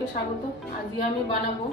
সবাইকে স্বাগত। আজকে আমি বানাবো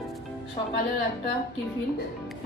সকালের একটা টিফিন।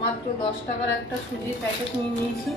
মাত্র 10 টাকার একটা সুজির প্যাকেট নিয়ে নিয়েছি।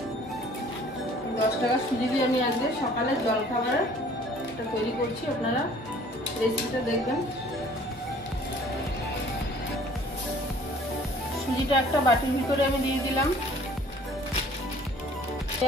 10 টাকার সুজি দিয়ে আমি আজকে সকালের জলখাবারের একটা তৈরি করছি। আপনারা রেসিপিটা দেখবেন। সুজিটা একটা বাটির ভিতরে আমি দিয়ে দিলাম।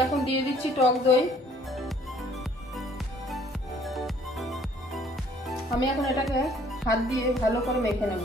এখন দিয়ে দিচ্ছি টক দই। আমি এখন এটাকে হাত দিয়ে ভালো করে মেখে নেব।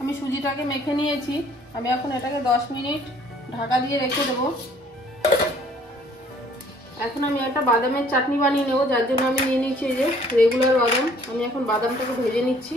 আমি সুজিটাকে মেখে নিয়েছি। আমি এখন এটাকে 10 মিনিট ঢাকা দিয়ে রেখে দেব। এখন আমি একটা বাদামের চাটনি বানিয়ে নেব, যার জন্য আমি নিয়ে নিচ্ছি এই যে রেগুলার বাদাম। আমি এখন বাদামটাকে ভেজে নিচ্ছি।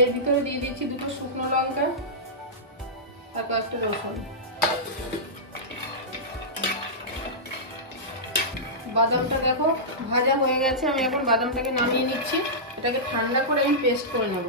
এর ভিতরে দিয়ে দিচ্ছি 2টো শুকনো লঙ্কা আর 5টা রসুন। বাদামটা দেখো ভাজা হয়ে গেছে। আমি এখন বাদামটাকে নামিয়ে নিচ্ছি। এটাকে ঠান্ডা করে আমি পেস্ট করে নেব।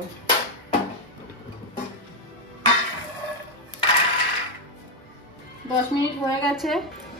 দশ মিনিট হয়ে গেছে।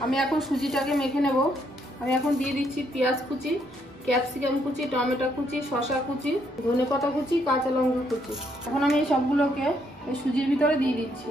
আমি এখন সুজিটাকে মেখে নেব। আমি এখন দিয়ে দিচ্ছি পেঁয়াজ কুচি, ক্যাপসিকাম কুচি, টমেটো কুচি, শসা কুচি, ধনেপাতা কুচি, কাঁচা লঙ্কা কুচি। এখন আমি এই সবগুলোকে এই সুজির ভিতরে দিয়ে দিচ্ছি।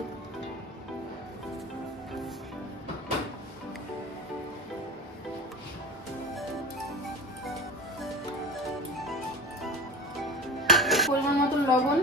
পরিমাণ মতো লবণ।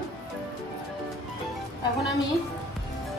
এখন আমি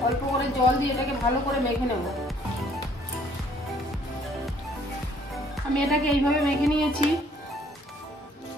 অল্প করে জল দিয়ে এটাকে ভালো করে মেখে নেব। আমি এটাকে এইভাবে মেখে নিয়েছি।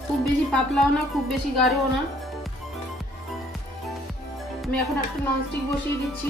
খুব বেশি পাতলাও না, খুব বেশি গাঢ়ও না। আমি এখন একটা ননস্টিক বসিয়ে দিচ্ছি।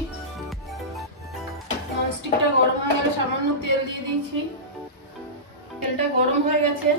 ননস্টিকটা গরম হয়ে গেলে সামান্য তেল দিয়ে দিচ্ছি। তেলটা গরম হয়ে গেছে।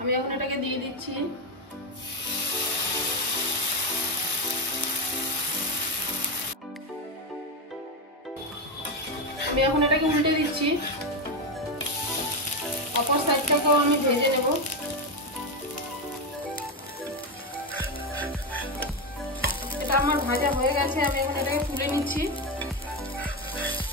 আমি এখন এটাকে দিয়ে দিচ্ছি। আমি এখন এটাকে উল্টে দিচ্ছি। অপর সাইডটাকেও আমি ভেজে নেব। এটা আমার ভাজা হয়ে গেছে। আমি এখন এটাকে তুলে নিচ্ছি।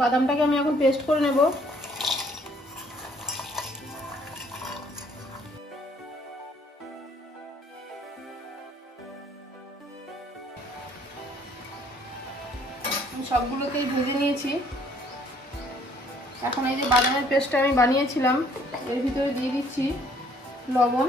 বাদামটাকে আমি এখন পেস্ট করে নেব। সবগুলোকেই ভেজে নিয়েছি। এখন এই যে বাদামের পেস্টটা আমি বানিয়েছিলাম এর ভিতরে দিয়ে দিচ্ছি লবণ।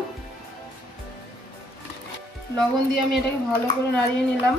লবণ দিয়ে আমি এটাকে ভালো করে নাড়িয়ে নিলাম।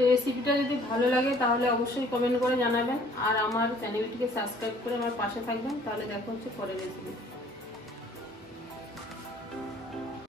এই রেসিপিটা যদি ভালো লাগে তাহলে অবশ্যই কমেন্ট করে জানাবেন। আর আমার চ্যানেলটিকে সাবস্ক্রাইব করে আমার পাশে থাকবেন। তাহলে দেখা হচ্ছে পরের রেসিপি।